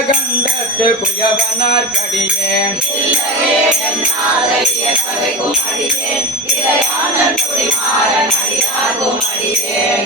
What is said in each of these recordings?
கண்டத்து குயவனார் கடியேன்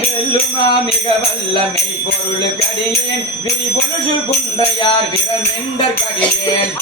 வெல்லுமா மிக வல்லமை பொருள் கடியேன் விரிபொழு குன்றையார் விரமெந்தர் கடியேன்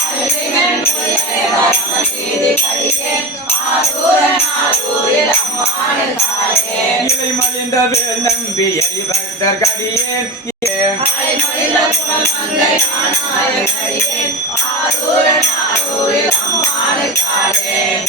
இலை மலிந்த வேல் நம்பி எரிபக்தர் கடியேன்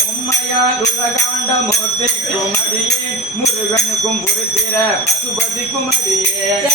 உம்மையால் உலகாண்ட மூர்த்திக்கும் அடியேன் முருகனுக்கும் பொறுத்திர பசுபதிக்கும் அடியேன்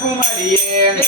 குமரியேன்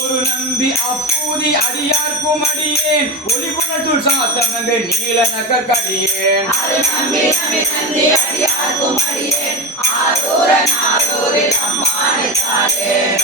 ஒரு நம்பி அப்பூதி அடியார்க்கும் அடியேன் ஒளிகுணத்துள் சாத்தமங்க நீல நகர்கடியேன்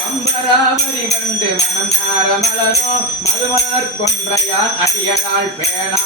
அம்பராவரி வண்டு மனம் நார மலரும் மதுமலர் கொன்றையான் அடியனால் பேணா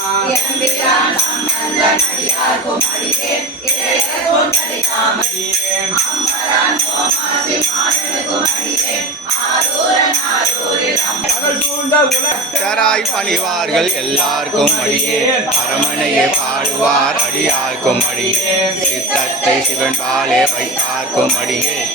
தராய் பணிவார்கள் எல்லாருக்கும் அடியேன் அரமனையே பாடுவார் அடியார்க்கும் அடியேன் சித்தத்தை சிவன் பாலே வைத்தார்க்கும் அடியேன்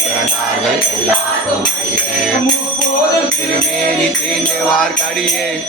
பிறந்தார்கள் எல்லாருக்கும் அடியேன் திருமேனி தீண்டுவார் கடியேன்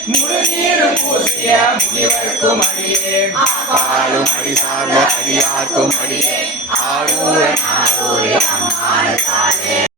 பாலும் அடி சார்ந்த அடியார்க்கும் அடியேன் ஆரூர